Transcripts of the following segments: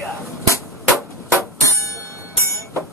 dia.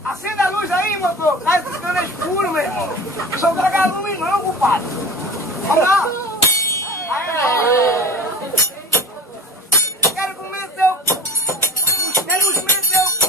Acenda a luz aí, motor. Tá ficando escuro, meu irmão. Só vagalume não, culpado. Vamos lá. Aí, quero comer teu cu. Quero comer teu cu.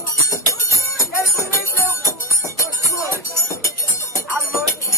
Quero comer teu cu. À noite.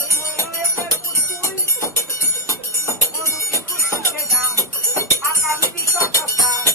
Eu quero cuscuz. Quando o cuscuz chegar, a carne de chocolate.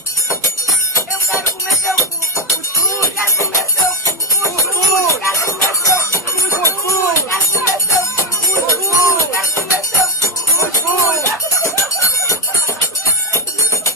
Eu quero comer teu cu. Cuscuz. Quero comer teu cu. Cuscuz. Quero comer teu cu. Cuscuz. Quero comer teu cu. Cuscuz. Quero comer teu cu. Cuscuz.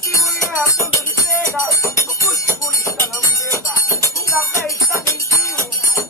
Que mulher quando ele chega, o cuscuz está na mesa. O café está quentinho.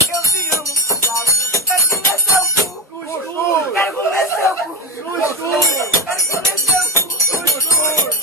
Eu te amo, carinho. Quero comer teu cu. Cuscuz. Quero comer teu cu. Cuscuz. Quero comer teu cu. Cuscuz.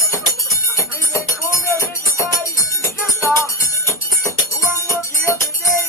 E vem como a gente vai jantar. O amor que eu te dei,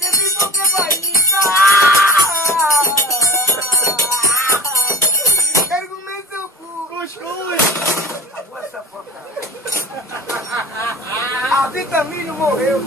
sempre você vai me dar. Quero comer teu cu. Cuscuz. Acabou essa porcaria. A vitamina morreu.